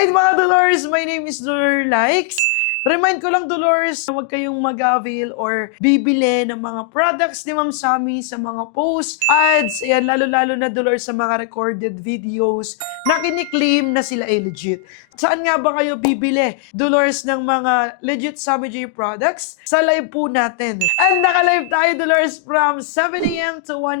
Alright mga Dolores, my name is Dolor Likes. Remind ko lang Dolores, huwag kayong mag-avail or bibili ng mga products ni Ma'am Sammy sa mga posts, ads, ayan, lalo-lalo na Dolores sa mga recorded videos na kiniklaim na sila ay legit. Saan nga ba kayo bibili, Dolores, ng mga legit Sammy J products? Sa live po natin. And naka-live tayo, Dolores, from 7 a.m. to 1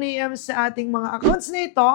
a.m. sa ating mga accounts na ito.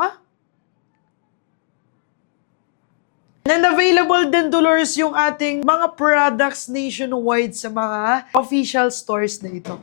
And available din, Dolores, yung ating mga products nationwide sa mga official stores na ito.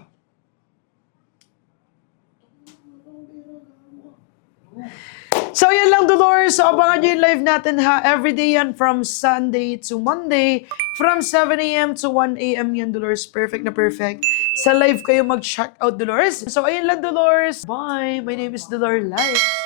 So, yan lang, Dolores. So, abangan nyo yung live natin, ha? Everyday yan from Sunday to Monday. From 7 a.m. to 1 a.m. yan, Dolores. Perfect na perfect. Sa live kayo mag-check out, Dolores. So, ayun lang, Dolores. Bye! My name is Dolor Life.